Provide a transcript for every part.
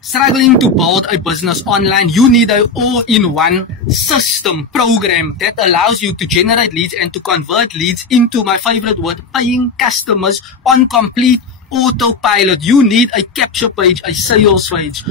Struggling to build a business online, you need an all-in-one system program that allows you to generate leads and to convert leads into, my favorite word, paying customers on complete autopilot. You need a capture page, a sales page,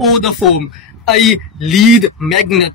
order form, a lead magnet,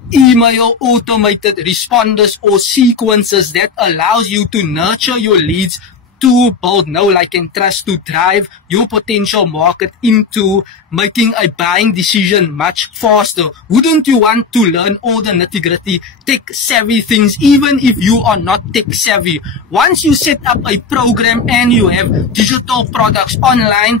email automated responders or sequences that allows you to nurture your leads to build know, like, and trust, to drive your potential market into making a buying decision much faster. Wouldn't you want to learn all the nitty-gritty tech-savvy things, even if you are not tech-savvy? Once you set up a program and you have digital products online,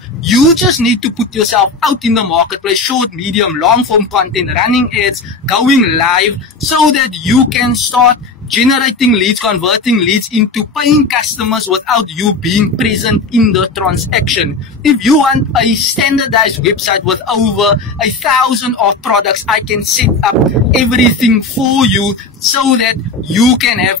you just need to put yourself out in the marketplace, short, medium, long-form content, running ads, going live, so that you can start generating leads, converting leads into paying customers without you being present in the transaction. If you want a standardized website with over 1,000 of products, I can set up everything for you so that you can have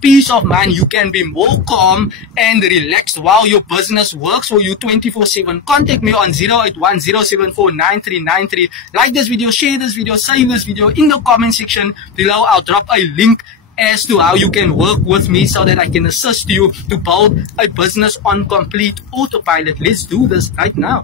peace of mind, you can be more calm and relaxed while your business works for you 24/7. Contact me on 081-074-9393. Like this video, share this video, save this video in the comment section below. I'll drop a link as to how you can work with me so that I can assist you to build a business on complete autopilot. Let's do this right now.